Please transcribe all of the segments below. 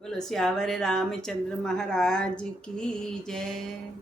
बोलो सियावर रामचंद्र महाराज की जय।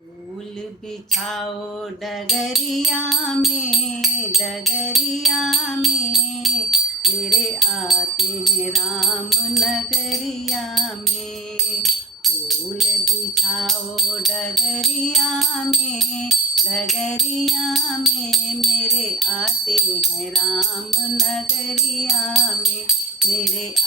फूल बिछाओ डगरिया में, डगरिया में मेरे आते हैं राम नगरिया में। फूल बिछाओ डगरिया में, डगरिया में मेरे आते हैं राम नगरिया में, मेरे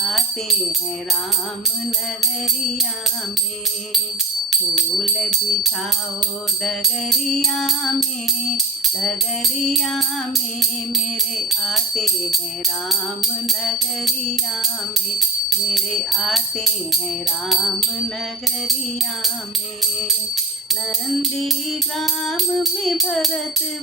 आते हैं राम नगरिया में। फूल बिछाओ डगरिया में, डगरिया में मेरे आते हैं राम नगरिया में, मेरे आते हैं राम नगरिया में। नंदी ग्राम में भरत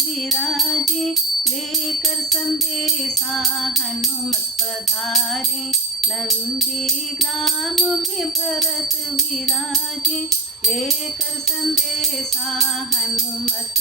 विराजे, लेकर संदेशा हनुमत पधारे। नंदी ग्राम में भरत विराजे, लेकर संदेशा हनुमत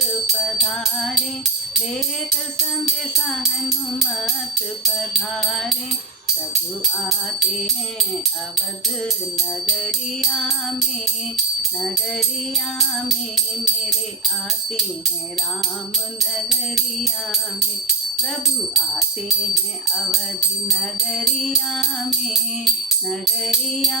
पधारे, लेकर संदेशा हनुमत पधारे। प्रभु आते हैं अवध नगरिया में, नगरिया में मेरे आते हैं राम नगरिया में। प्रभु आते हैं अवध नगरिया में, नगरिया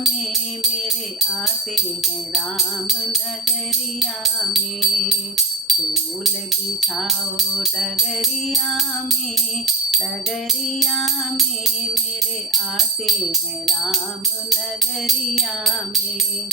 में मेरे आते हैं राम नगरिया में। फूल बिछाओ डगरिया में, डगरिया में मेरे आते हैं राम नगरिया में।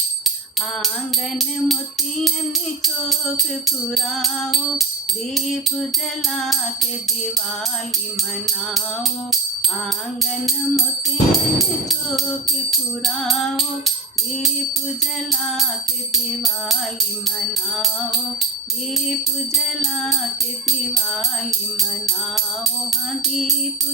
आंगन मोतियन चौक पुराओ, दीप जला के दिवाली मनाओ। आंगन मोतियन चौक पुराओ, दीप जला के दिवाली मनाओ, दीप जला के दिवाली मनाओ। हाँ दीप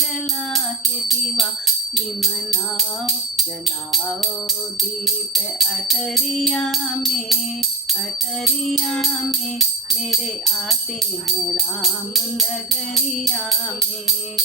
जला के दिवाली मनाओ। जलाओ दीप अटरिया में, अटरिया में मेरे आते हैं राम नगरिया में।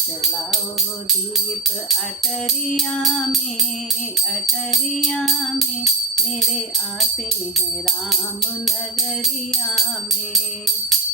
जलाओ दीप अटरिया में, अटरिया में मेरे आते हैं राम नगरिया में।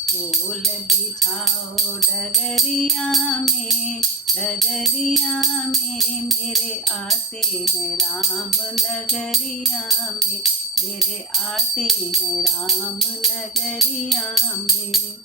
फूल बिछाओ डगरिया में, डगरिया में मेरे आते हैं राम नगरिया में, मेरे आते हैं राम नगरिया में।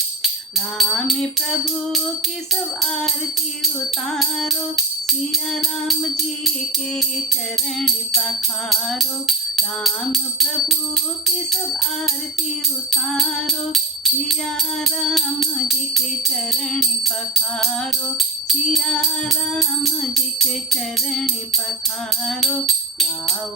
राम प्रभु की सब आरती उतारो, सिया राम जी के चरण पखारो। राम प्रभु की सब आरती उतारो, सिया राम जी के चरण पखारो, सिया राम जी के चरण पखारो। लाओ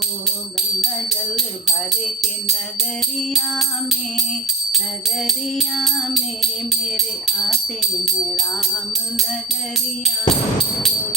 गंगा जल भर के नगरिया में, नगरिया में मेरे आते हैं राम नगरिया में।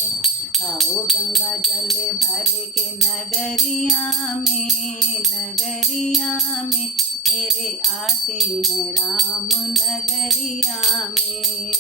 लाओ गंगा जल भर के नगरिया में, नगरिया में मेरे आते हैं राम नगरिया में।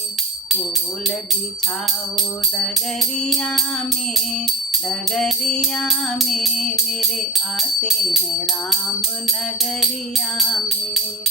फूल बिछाओ डगरिया में, डगरिया में मेरे आते हैं राम नगरिया में।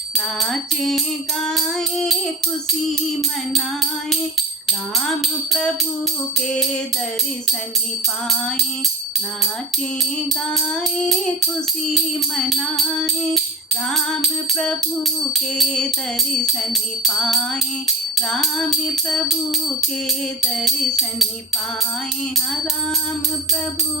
नाचे गाए खुशी मनाए, राम प्रभु के दर्शन पाए। नाचे गाए खुशी मनाए, राम प्रभु के दर्शन पाए, राम प्रभु के दर्शन पाए। हाँ राम प्रभु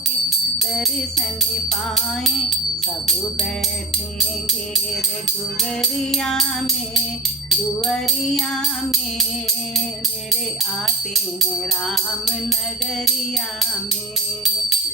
के दर्शन पाए। सब बैठे घेर डुगरिया में, दुअरिया में मेरे आते हैं राम नगरिया में।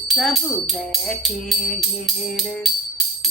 सब बैठे घेर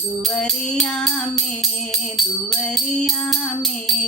दुवरिया में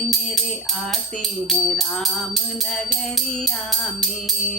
मेरे आते हैं राम नगरिया में।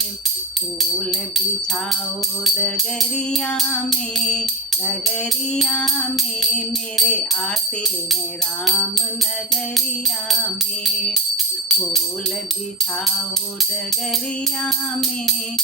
फूल बिछाओ डगरिया में मेरे आते हैं राम नगरिया में। फूल बिछाओ डगरिया में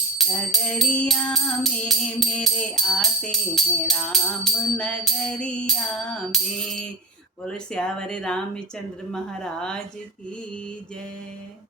मेरे आते हैं राम नगरिया में। बोलो श्यावरे रामचंद्र महाराज की जय।